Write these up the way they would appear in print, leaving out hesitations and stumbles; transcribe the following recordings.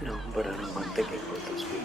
But I know I'm thinking about those people.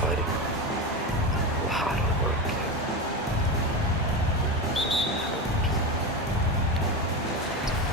Fighting. A lot of work.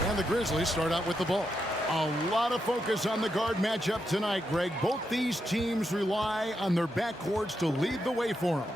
And the Grizzlies start out with the ball. A lot of focus on the guard matchup tonight, Greg. Both these teams rely on their backcourts to lead the way for them.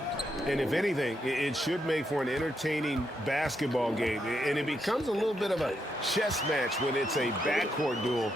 And if anything, it should make for an entertaining basketball game. And it becomes a little bit of a chess match when it's a backcourt duel.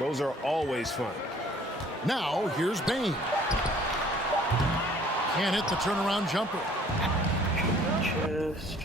Those are always fun. Now, here's Bain. Can't hit the turnaround jumper. Just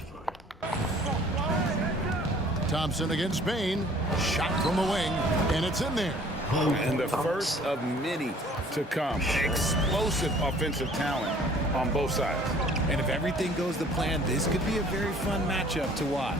fine. Thompson against Bain. Shot from the wing, and it's in there. And the first of many to come. Explosive offensive talent on both sides. And if everything goes to plan, this could be a very fun matchup to watch.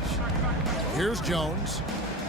Here's Jones.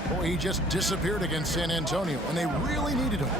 Boy, he just disappeared against San Antonio, and they really needed him.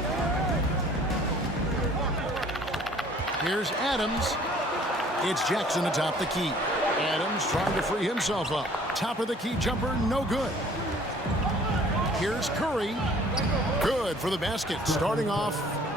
Here's Adams. It's Jackson atop the key. Adams trying to free himself up. Top of the key jumper, no good. Here's Curry. Good for the basket. Starting off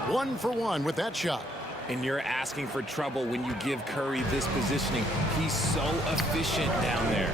1 for 1 with that shot. And you're asking for trouble when you give Curry this positioning. He's so efficient down there.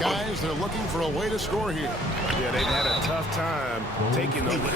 Guys, they're looking for a way to score here. Yeah, they've had a tough time taking the lead.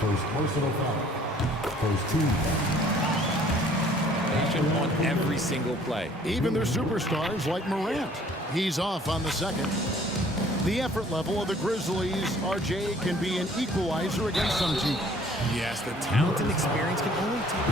First personal foul. First team. Patient on every single play. Even their superstars like Morant. He's off on the second. The effort level of the Grizzlies, RJ, can be an equalizer against some teams. Yes, the talent and experience can only take.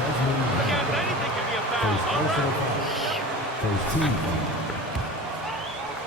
First personal foul. First team.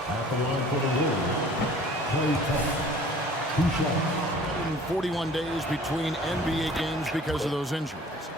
At the line for the win. Clay Thompson. 2 shots. 41 days between NBA games because of those injuries.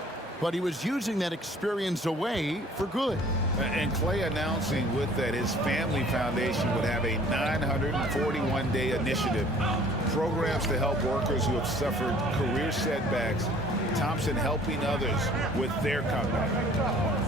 But he was using that experience away for good. And Clay announcing with that his family foundation would have a 941-day initiative. Programs to help workers who have suffered career setbacks. Thompson helping others with their comeback.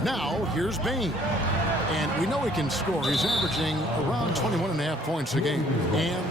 Now, here's Bain. And we know he can score. He's averaging around 21.5 points a game. And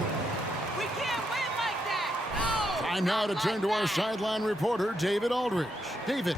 time now to turn to our sideline reporter, David Aldridge. David.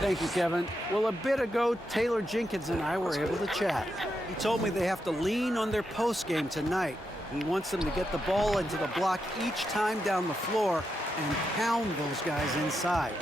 Thank you, Kevin. Well, a bit ago, Taylor Jenkins and I were able to chat. He told me they have to lean on their post game tonight. He wants them to get the ball into the block each time down the floor and pound those guys inside.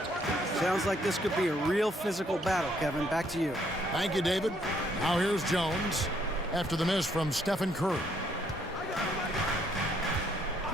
Sounds like this could be a real physical battle, Kevin. Back to you. Thank you, David. Now here's Jones after the miss from Stephen Curry.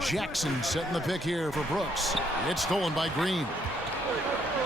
Jackson setting the pick here for Brooks. It's stolen by Green.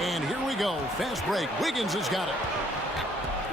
And here we go. Fast break. Wiggins has got it.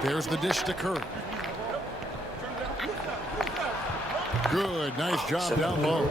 There's the dish to Curry. Good. Nice job down low.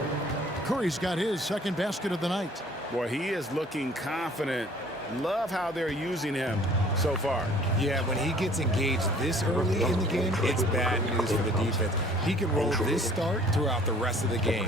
Curry's got his second basket of the night. Boy, he is looking confident. Love how they're using him so far. Yeah, when he gets engaged this early in the game, it's bad news for the defense. He can roll this start throughout the rest of the game.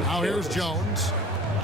Now here's Jones.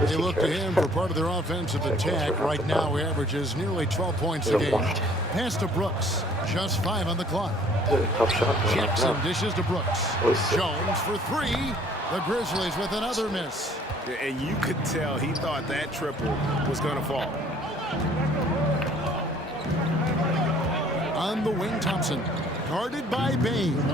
They look to him for part of their offensive attack. Right now, he averages nearly 12 points a game. Pass to Brooks. Just 5 on the clock. Jackson dishes to Brooks. Jones for 3. The Grizzlies with another miss. And you could tell he thought that triple was going to fall. On the wing, Thompson. Guarded by Bain.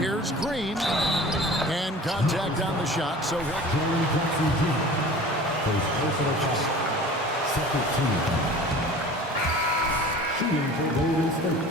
Here's Green. And contact on the shot, so First personal foul. Second team. Shooting for Golden State.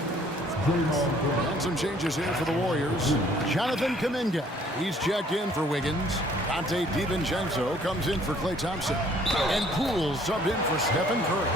and some changes here for the Warriors. Jonathan Kuminga, he's checked in for Wiggins. Dante DiVincenzo comes in for Klay Thompson. And Poole subbed in for Stephen Curry.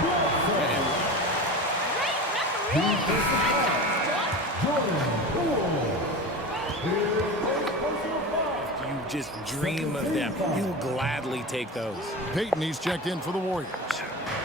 You just dream of them. He'll gladly take those. Peyton, he's checked in for the Warriors.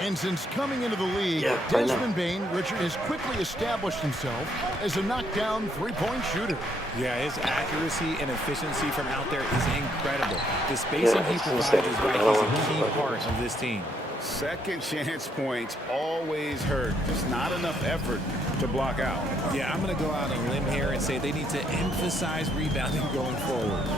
And since coming into the league, Desmond Bain, Richard, has quickly established himself as a knockdown three-point shooter. Yeah, his accuracy and efficiency from out there is incredible. The spacing he provides is why he's a key part of this team. Second chance points always hurt. Just not enough effort to block out. Yeah, I'm going to go out on a limb here and say they need to emphasize rebounding going forward.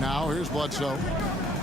Now here's Bledsoe.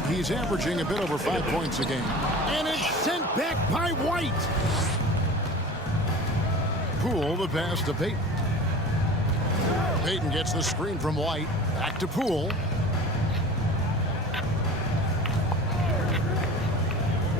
He's averaging a bit over 5 points a game. And it's sent back by White. Poole the pass to Payton. Payton gets the screen from White. Back to Poole.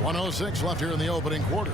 1:06 left here in the opening quarter.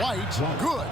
White, good.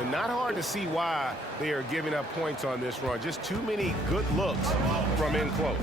And not hard to see why they are giving up points on this run. Just too many good looks from in close.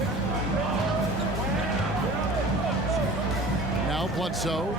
Now Bledsoe.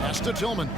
Pass to Tillman.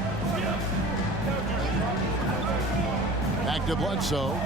Back to Bledsoe.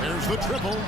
There's the triple.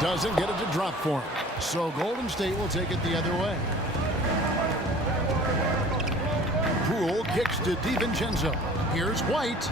Doesn't get it to drop for him. So Golden State will take it the other way. Poole kicks to DiVincenzo. Here's White.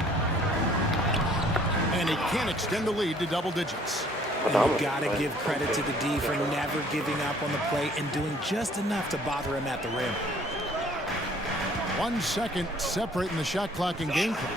And he can't extend the lead to double digits. And you got to give credit to the D for never giving up on the play and doing just enough to bother him at the rim. 1 second separating the shot clock and game clock.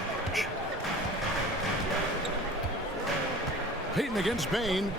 Payton against Bain.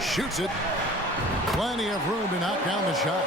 Shoots it. Plenty of room to knock down the shot.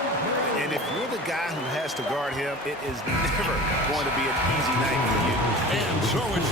And if you're the guy who has to guard him, it is never going to be an easy night for you. And so it's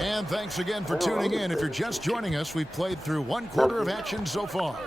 And thanks again for tuning in. If you're just joining us, we've played through 1 quarter of action so far.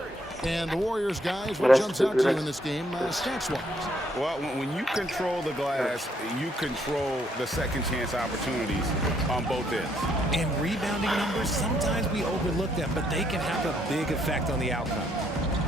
And the Warriors, guys, what jumps out to you in this game, stats-wise? Well, when you control the glass, you control the second chance opportunities on both ends. And rebounding numbers, sometimes we overlook them, but they can have a big effect on the outcome.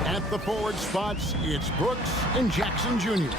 At the forward spots, it's Brooks and Jackson Jr.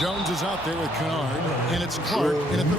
Jones is out there with Kennard, and it's Clark in at the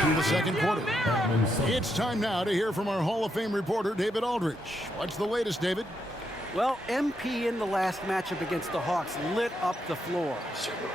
through the second quarter. It's time now to hear from our Hall of Fame reporter, David Aldridge. What's the latest, David? Well, MP in the last matchup against the Hawks lit up the floor.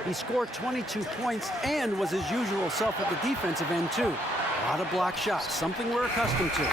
He scored 22 points and was his usual self at the defensive end, too. A lot of block shots, something we're accustomed to.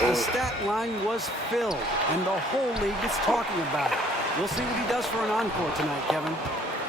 The stat line was filled, and the whole league is talking about it. We'll see what he does for an encore tonight, Kevin.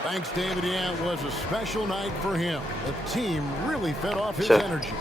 Thanks, David. Yeah, it was a special night for him. The team really fed off his energy.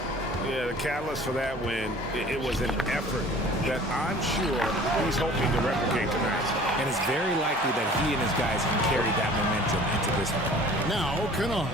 Yeah, the catalyst for that win, it was an effort that I'm sure he's hoping to replicate tonight. And it's very likely that he and his guys can carry that momentum into this one. Now, Kennard,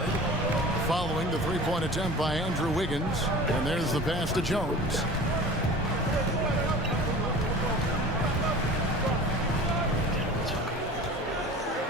following the three-point attempt by Andrew Wiggins. And there's the pass to Jones.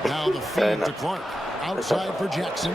Now the feed to Clark. Outside for Jackson.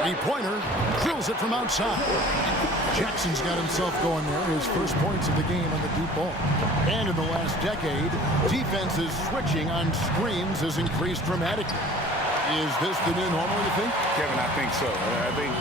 Three-pointer. Drills it from outside. Jackson's got himself going there. His first points of the game on the deep ball. And in the last decade, defenses switching on screens has increased dramatically. Is this the new normal, you think? Kevin, I think so. I think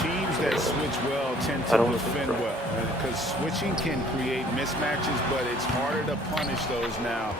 teams that switch well tend to defend well. Because switching can create mismatches, but it's harder to punish those now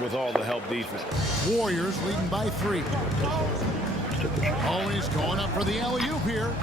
with all the help defense. Warriors leading by 3. Always going up for the alley-oop here.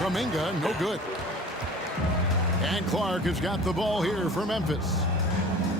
Kuminga, no good. And Clark has got the ball here for Memphis.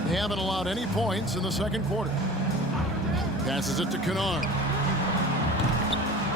They haven't allowed any points in the second quarter. Passes it to Kennard.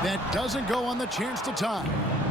That doesn't go on the chance to tie.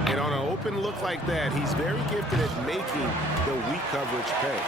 And on an open look like that, he's very gifted at making the weak coverage pay.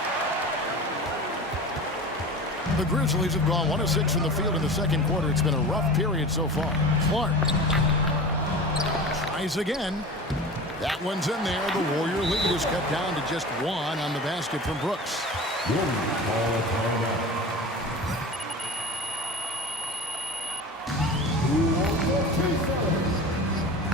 The Grizzlies have gone 1 of 6 from the field in the second quarter. It's been a rough period so far. Clark tries again. That one's in there. The Warrior lead is cut down to just 1 on the basket from Brooks.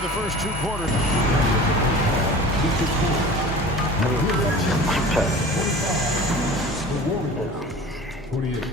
the first 2 quarters. The Warriors, 28.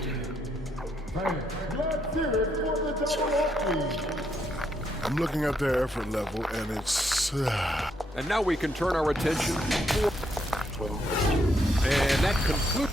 Let's hear it for the double up. I'm looking at their effort level, and it's... And now we can turn our attention to... And that concludes...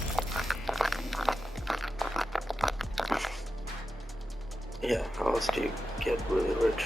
Yeah, how else do you get really rich?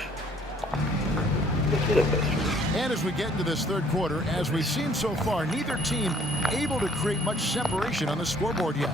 And as we get into this 3rd quarter, as we've seen so far, neither team able to create much separation on the scoreboard yet.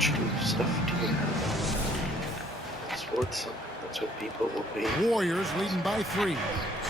Cheap stuff do you have? Sports, that's what people will pay. Warriors leading by 3.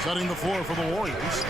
Setting the floor for the Warriors.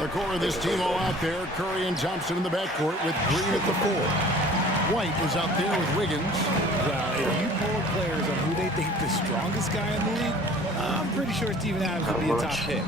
The core of this team all out there. Curry and Thompson in the backcourt with Green at the 4. White is out there with Wiggins. Well, if you poll players on who they think the strongest guy in the league, I'm pretty sure Steven Adams would be a top pick.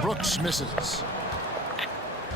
Brooks misses.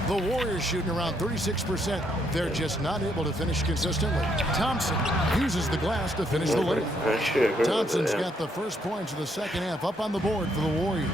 The Warriors shooting around 36%. They're just not able to finish consistently. Thompson uses the glass to finish the layup. Thompson's got the first points of the 2nd half up on the board for the Warriors.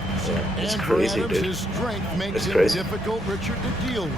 It's and for crazy, Adams, dude. his strength makes It's him crazy. difficult, Richard, to deal with.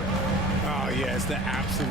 Oh, yeah, it's the absolute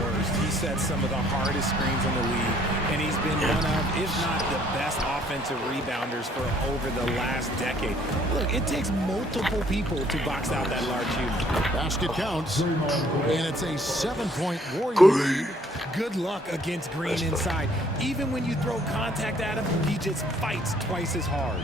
worst. He sets some of the hardest screens in the league, and he's been one of, if not the best offensive rebounders for over the last decade. Look, it takes multiple people to box out that large shooter. Basket counts, and it's a 7-point Warrior lead. Good luck against Green inside. Even when you throw contact at him, he just fights twice as hard.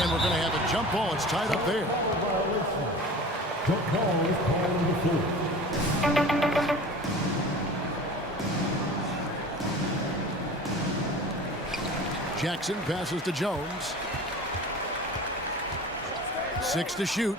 And we're going to have a jump ball. It's tied up there. Jump ball is called on the floor. Jackson passes to Jones. 6 to shoot.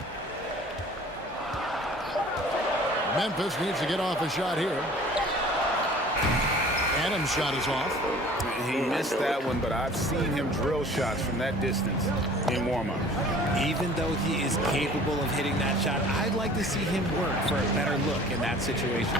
Memphis needs to get off a shot here. Adams' shot is off. He missed that one, but I've seen him drill shots from that distance in warm-up. Even though he is capable of hitting that shot, I'd like to see him work for a better look in that situation.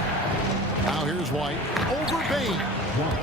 Now here's White over Bain.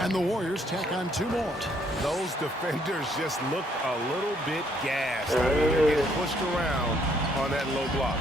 And the Warriors tack on 2 more. Those defenders just looked a little bit gassed. I mean, they're getting pushed around on that low block.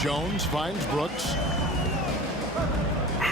Jones finds Brooks.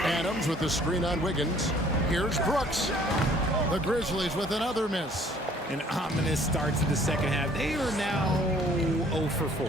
Adams with the screen on Wiggins. Here's Brooks. The Grizzlies with another miss. An ominous start to the 2nd half. They are now 0 for 4.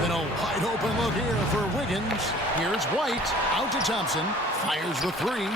Then a wide open look here for Wiggins. Here's White. Out to Thompson. Fires the 3.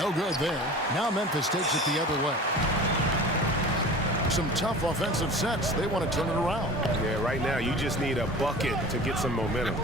No good there. Now Memphis takes it the other way. Some tough offensive sets. They want to turn it around. Yeah, right now you just need a bucket to get some momentum.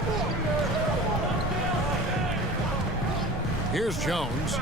Here's Jones.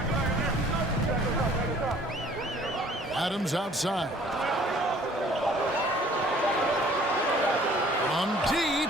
Adams outside. From deep.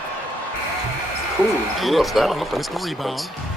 Ooh, blew up that White with offensive the rebound. sequence.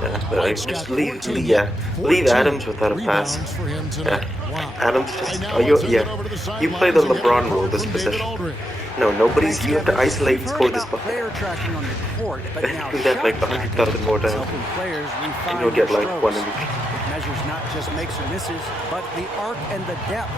Yeah, but I White's just got leave 14 Adams without a pass. rebounds for him tonight. Yeah. Wow. Adams just, Right now, oh, you, we'll send it yeah. over to the You play the sidelines and get LeBron a rule report this from David position. Aldridge. No, nobody's, you have to isolate and We've score heard this about bucket. player tracking on the court, but now Do that like shot 100,000 more tracking is times. helping players refine You'll get their like strokes. one MVP. It measures not just makes or misses, but the arc and the depth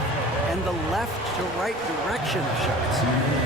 and the left to right direction of shots.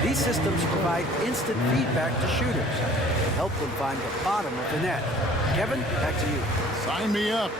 These systems provide instant feedback to shooters to help them find the bottom of the net. Kevin, back to you. Sign me up.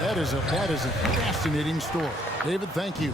That is a fascinating story. David, thank you.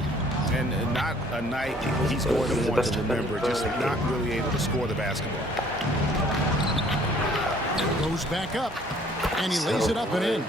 And not a night he's going to want to remember, just not really able to score the basketball. Goes back up, and he lays it up and in.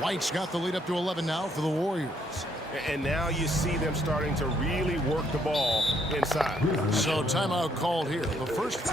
White's got the lead up to 11 now for the Warriors. And now you see them starting to really work the ball inside. So timeout called here. The first. To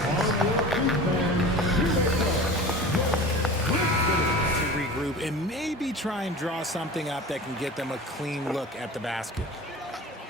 regroup and maybe try and draw something up that can get them a clean look at the basket.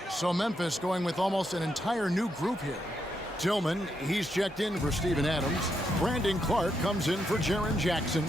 So Memphis going with almost an entire new group here. Tillman, he's checked in for Steven Adams. Brandon Clark comes in for Jaren Jackson.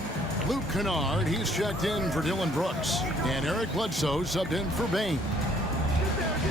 Luke Kennard, he's checked in for Dylan Brooks. And Eric Bledsoe subbed in for Bain.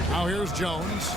Now here's Jones.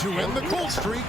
To end the cold streak.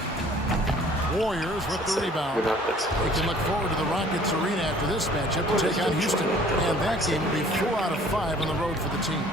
Warriors with the We're rebound. not that We can look forward to the Rockets Arena after this matchup to take on Houston. And that game will be 4 out of 5 on the road for the team.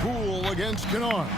Poole against Kennard.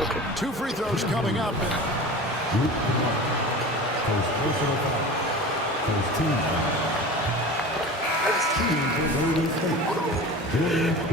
Okay. 2 free throws coming up. First personal foul. First team foul.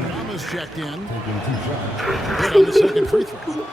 Thomas checked in. Taking 2 shots. Good on the second free throw.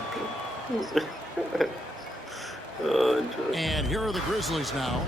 Enjoy. And here are the Grizzlies now,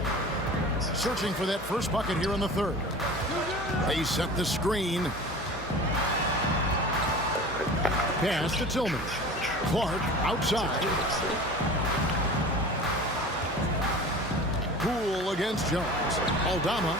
searching for that first bucket here in the third. They set the screen. Pass to Tillman. Clark outside. Poole against Jones. Aldama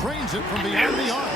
trains it from beyond the arc.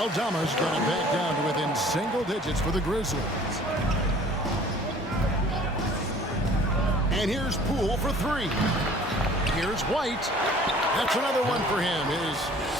Aldama's got it back down to within single digits for the Grizzlies. And here's Poole for 3. Here's White. That's another one for him. His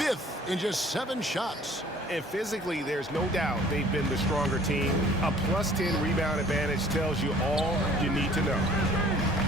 5th in just 7 shots. And physically, there's no doubt they've been the stronger team. A plus 10 rebound advantage tells you all you need to know.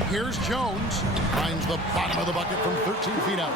Here's Jones. Finds the bottom of the bucket from 13 feet out.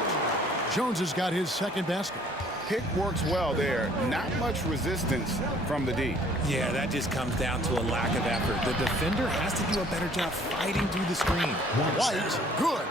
Jones has got his second basket. Pick works well there. Not much resistance from the D. Yeah, that just comes down to a lack of effort. The defender has to do a better job fighting through the screen. White, good.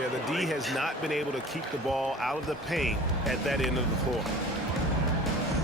Yeah, the D has not been able to keep the ball out of the paint at that end of the floor.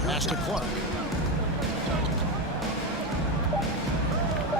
Pass to Clark.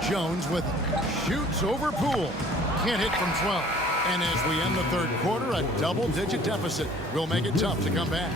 Jones with it. Shoots over Poole. Can't hit from 12. And as we end the third quarter, a double-digit deficit will make it tough to come back.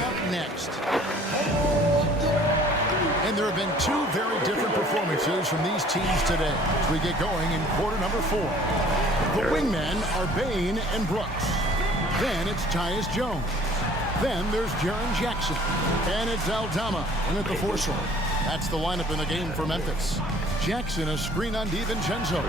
Up next. And there have been 2 very different performances from these teams today as we get going in quarter number 4. The wingmen are Bain and Brooks. Then it's Tyus Jones. Then there's Jaren Jackson. And it's Aldama in at the 4 slot. That's the lineup in the game for Memphis. Jackson, a screen on DiVincenzo.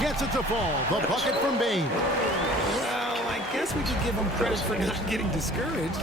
Gets it to fall. The bucket from Bain. Well, I guess we could give him credit for not getting discouraged.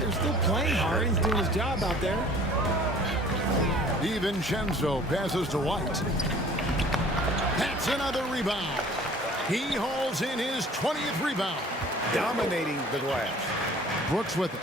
They're still playing hard. He's doing his job out there. DiVincenzo passes to White. That's another rebound. He hauls in his 20th rebound. Dominating the glass. Brooks with it.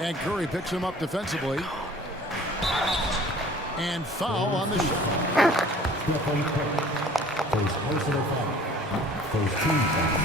And Curry picks him up defensively. And foul on the shot. Step on the plate. First personal foul. First team foul.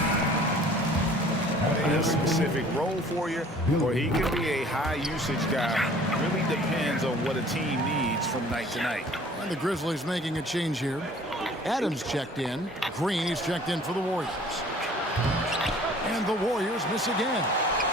A specific role for you, or he can be a high-usage guy. Really depends on what a team needs from night to night. And the Grizzlies making a change here. Adams checked in. Green is checked in for the Warriors. And the Warriors miss again.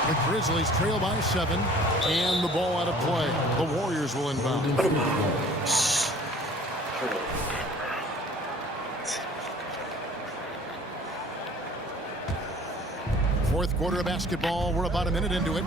The Grizzlies trail by 7. And the ball out of play. The Warriors will inbound. Fourth quarter of basketball. We're about a minute into it.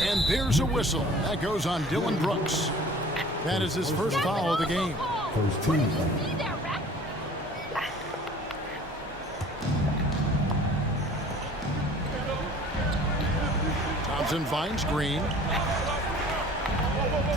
And there's a whistle. That goes on Dylan Brooks. That is his first foul of the game. First team foul. Thompson finds Green.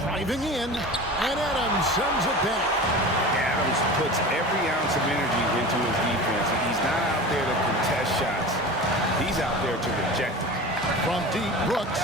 Driving in. And Adams sends it back. Adams puts every ounce of energy into his defense. He's not out there to contest shots. He's out there to reject them. From deep, Brooks.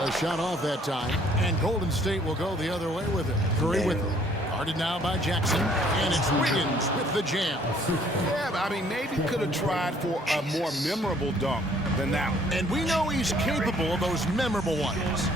A shot off that time. And Golden State will go the other way with it. Curry with it. Guarded now by Jackson. And it's Wiggins with the jam. Yeah, but I mean, maybe could have tried for a more memorable dunk than that one. And we know he's capable of those memorable ones.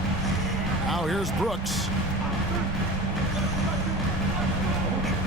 Now here's Brooks.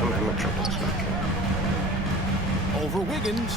I'm having trouble this week. Over Wiggins.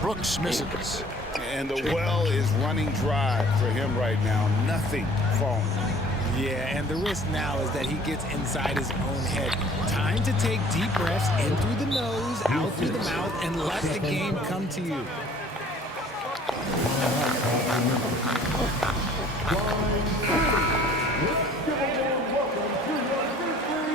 Brooks misses. And the well is running dry for him right now. Nothing falling. Yeah, and the risk now is that he gets inside his own head. Time to take deep breaths in through the nose, out through the mouth, and let the game come to you.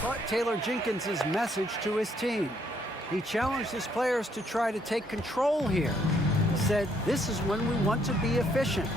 Caught Taylor Jenkins' message to his team. He challenged his players to try to take control here. He said, this is when we want to be efficient.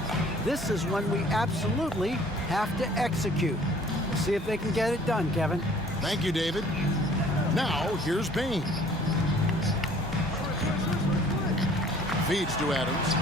This is when we absolutely have to execute. We'll see if they can get it done, Kevin. Thank you, David. Now, here's Bain. Feeds to Adams.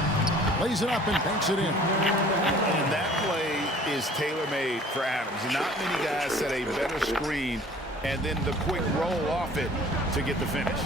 Lays it up and banks it in. And that play is tailor-made for Adams. Not many guys set a better screen and then the quick roll off it to get the finish.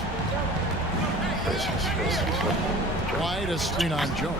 Wide, a screen on Jones.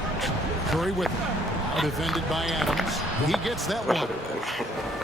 Curry with him. Now defended by Adams. He gets that one.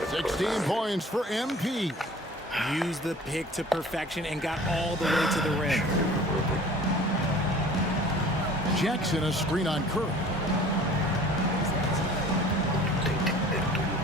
16 points for MP. Used the pick to perfection and got all the way to the rim. Jackson, a screen on Curry.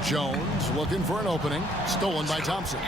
Jones looking for an opening. Stolen by Thompson.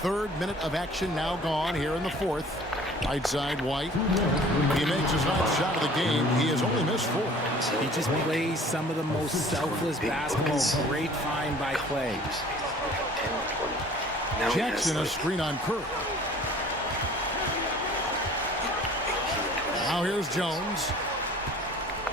Third minute of action now gone here in the fourth. Right side, White. He makes his ninth shot of the game. He has only missed 4. He just plays some of the most selfless basketball. Great find by Clay. Jackson, a screen on Curry. Now here's Jones.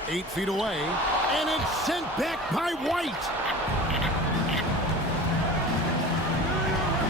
8 feet away. And it's sent back by White.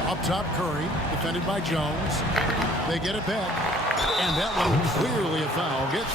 Up top, Curry, defended by Jones. They get it back. And that one clearly a foul. Gets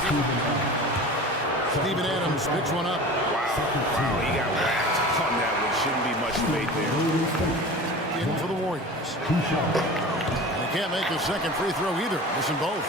Steven Adams picks one up. Wow, he got whacked on that one. Shouldn't be much debate there. In for the Warriors. They can't make the second free throw either. Missing both.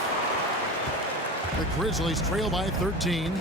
The Grizzlies trail by 13.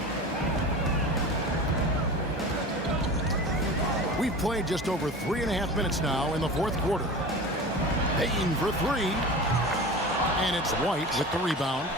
We've played just over 3.5 minutes now in the fourth quarter. Payton for 3. And it's White with the rebound.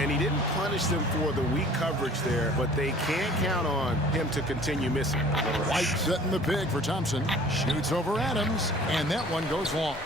And he didn't punish them for the weak coverage there, but they can't count on him to continue missing. White setting the big for Thompson. Shoots over Adams, and that one goes long.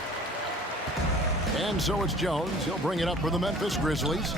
And so it's Jones. He'll bring it up for the Memphis Grizzlies.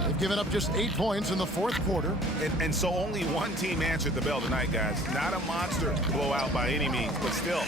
They've given up just 8 points in the fourth quarter. And so only one team answered the bell tonight, guys. Not a monster blowout by any means, but still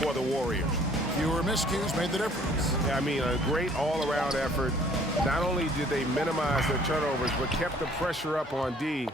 for the Warriors. Fewer miscues made the difference. I mean, a great all-around effort. Not only did they minimize their turnovers, but kept the pressure up on D,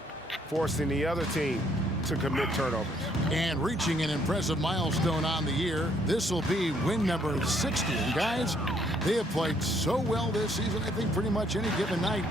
forcing the other team to commit turnovers. And reaching an impressive milestone on the year, this will be win number 60. And guys, they have played so well this season. I think pretty much any given night,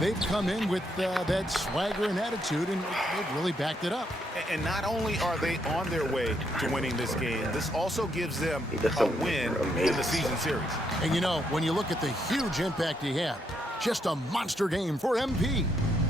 they've come in with that swagger and attitude, and they've really backed it up. And not only are they on their way to winning this game, this also gives them a win in the season series. And you know, when you look at the huge impact he had, just a monster game for MP.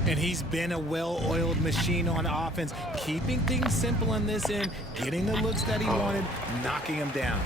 And he's been a well-oiled machine on offense, keeping things simple on this end, getting the looks that he wanted, knocking them down.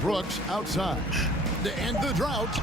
Brooks outside to end the drought.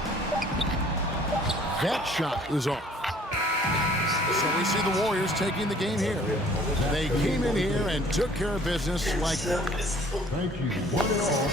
That shot is off. So we see the Warriors taking the game here. They came in here and took care of business like that. Thank you, one and all,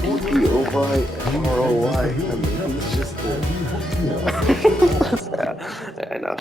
for E-O-Y-R-O-Y. I mean, he's just the I know.